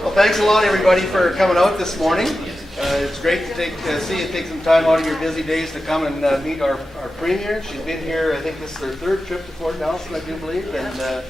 Well, thanks a lot, everybody, for coming out this morning. It's great to see you take some time out of your busy days to come and meet our Premier. She's been here, I think this is her third trip to Fort Nelson, I do believe, and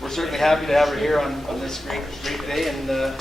we're certainly happy to have her here on this great day. And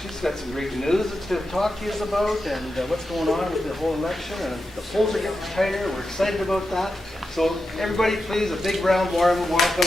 she's got some great news to talk to you about, and what's going on with the whole election. And the polls are getting tighter. We're excited about that. So everybody, please, a big round warm welcome.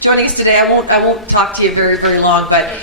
Joining us today. I won't talk to you very long, but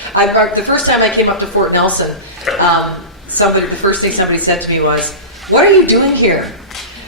the first time I came up to Fort Nelson, the first thing somebody said to me was, "What are you doing here?"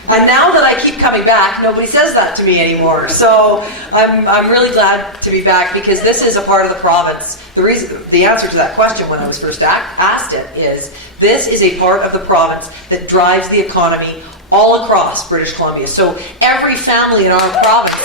And now that I keep coming back, nobody says that to me anymore. So I'm really glad to be back, because this is a part of the province. The answer to that question when I was first asked it is, this is a part of the province that drives the economy all across British Columbia. So every family in our province.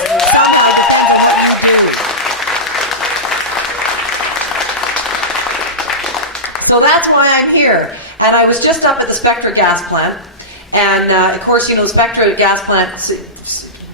So that's why I'm here. And I was just up at the Spectra gas plant. And of course, you know, the Spectra gas plant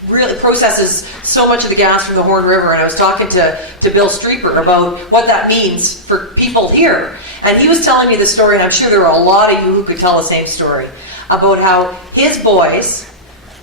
really processes so much of the gas from the Horn River. And I was talking to Bill Streeper about what that means for people here. And he was telling me the story, and I'm sure there are a lot of you who could tell the same story, about how his boys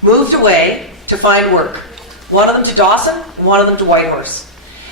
moved away to find work. One of them to Dawson, one of them to Whitehorse.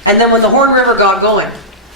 And then when the Horn River got going,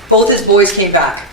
both his boys came back.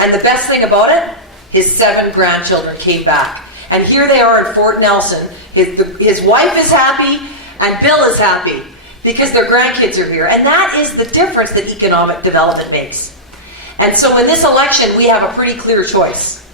And the best thing about it, his 7 grandchildren came back. And here they are in Fort Nelson. His wife is happy, and Bill is happy, because their grandkids are here. And that is the difference that economic development makes. And so in this election, we have a pretty clear choice.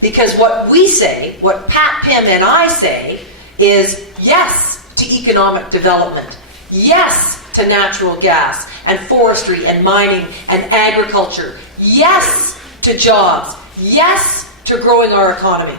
Because what we say, what Pat Pym and I say, is yes to economic development. Yes to natural gas and forestry and mining and agriculture. Yes to jobs. Yes to growing our economy.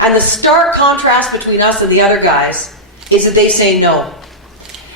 And the stark contrast between us and the other guys is that they say no.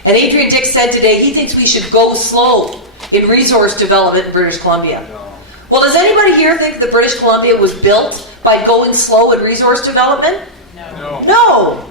And Adrian Dix said today he thinks we should go slow in resource development in British Columbia. No. Well, does anybody here think that British Columbia was built by going slow in resource development? No.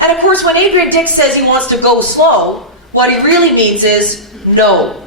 And of course, when Adrian Dix says he wants to go slow, what he really means is no.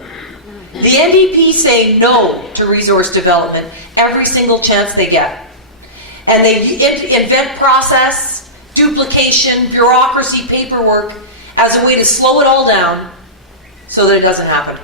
The NDP say no to resource development every single chance they get. And they invent process, duplication, bureaucracy, paperwork as a way to slow it all down so that it doesn't happen.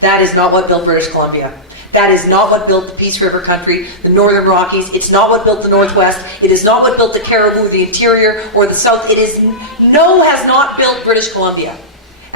That is not what built British Columbia. That is not what built the Peace River country, the Northern Rockies. It's not what built the Northwest. It is not what built the Cariboo, the interior, or the South. Has not built British Columbia.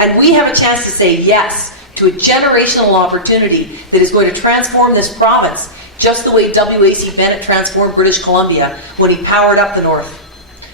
And we have a chance to say yes to a generational opportunity that is going to transform this province, just the way W.A.C. Bennett transformed British Columbia when he powered up the North.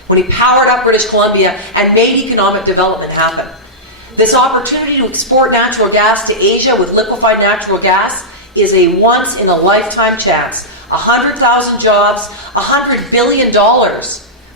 When he powered up British Columbia and made economic development happen. This opportunity to export natural gas to Asia with liquefied natural gas is a once-in-a-lifetime chance. 100,000 jobs, $100 billion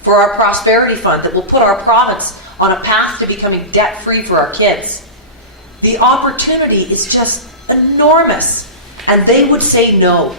for our prosperity fund that will put our province on a path to becoming debt-free for our kids. The opportunity is just enormous, and they would say no.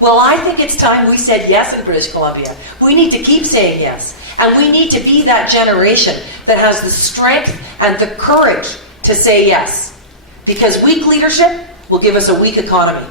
Well, I think it's time we said yes in British Columbia. We need to keep saying yes, and we need to be that generation that has the strength and the courage to say yes. Because weak leadership will give us a weak economy.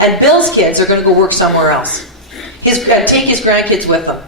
And Bill's kids are going to go work somewhere else. And take his grandkids with them.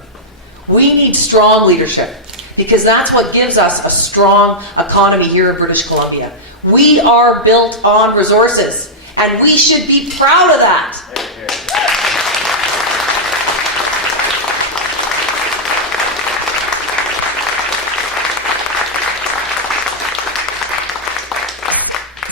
We need strong leadership, because that's what gives us a strong economy here in British Columbia. We are built on resources, and we should be proud of that.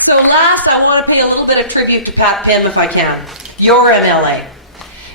So last, I want to pay a little bit of tribute to Pat Pym, if I can, your MLA.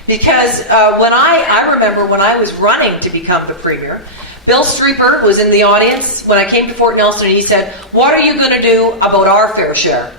Because when I remember when I was running to become the Premier, Bill Streeper was in the audience when I came to Fort Nelson, and he said, "What are you going to do about our fair share?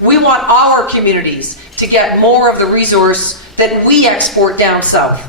We want our communities to get more of the resource that we export down south."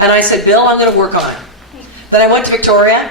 And I said, "Bill, I'm going to work on it." Then I went to Victoria,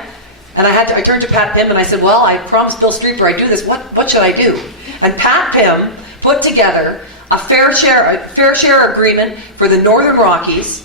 and I turned to Pat Pym and I said, "Well, I promised Bill Streeper I'd do this. What should I do?" And Pat Pym put together a fair share agreement for the Northern Rockies,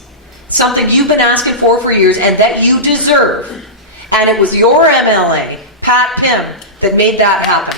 something you've been asking for years and that you deserve. And it was your MLA, Pat Pym, that made that happen.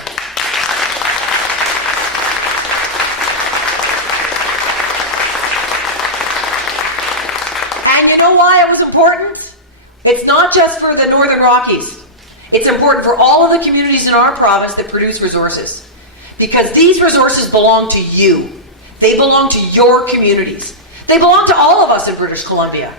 And you know why it was important? It's not just for the Northern Rockies. It's important for all of the communities in our province that produce resources. Because these resources belong to you. They belong to your communities. They belong to all of us in British Columbia.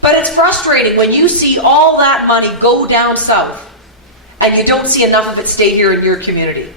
But it's frustrating when you see all that money go down south and you don't see enough of it stay here in your community.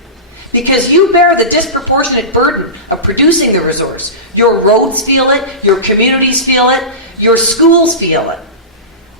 Because you bear the disproportionate burden of producing the resource. Your roads feel it, your communities feel it, your schools feel it.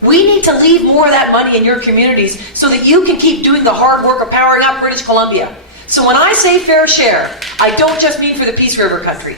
We need to leave more of that money in your communities so that you can keep doing the hard work of powering up British Columbia. So when I say fair share, I don't just mean for the Peace River country.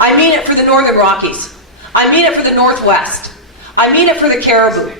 I mean it for the Northern Rockies. I mean it for the Northwest. I mean it for the Cariboo.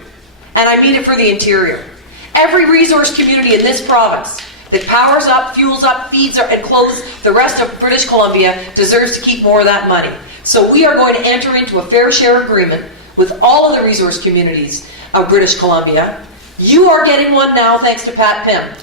And I mean it for the interior. Every resource community in this province that powers up, fuels up, feeds and clothes the rest of British Columbia deserves to keep more of that money. So we are going to enter into a fair share agreement with all of the resource communities of British Columbia. You are getting one now thanks to Pat Pym.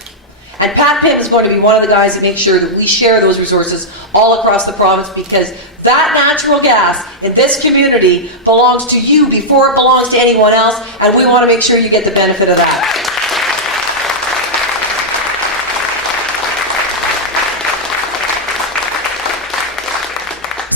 And Pat Pym is going to be one of the guys that makes sure that we share those resources all across the province, because that natural gas in this community belongs to you before it belongs to anyone else, and we want to make sure you get the benefit of that.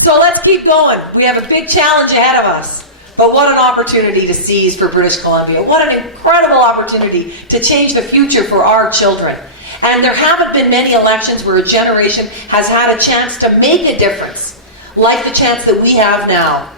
So let's keep going. We have a big challenge ahead of us. But what an opportunity to seize for British Columbia. What an incredible opportunity to change the future for our children. And there haven't been many elections where a generation has had a chance to make a difference, like the chance that we have now.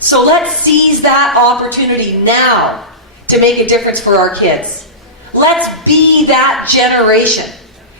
So let's seize that opportunity now to make a difference for our kids. Let's be that generation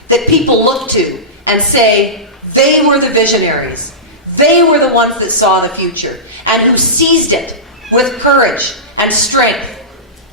that people look to and say, they were the visionaries. They were the ones that saw the future and who seized it with courage and strength.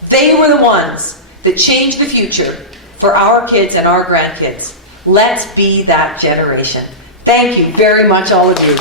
They were the ones that changed the future for our kids and our grandkids. Let's be that generation. Thank you very much, all of you.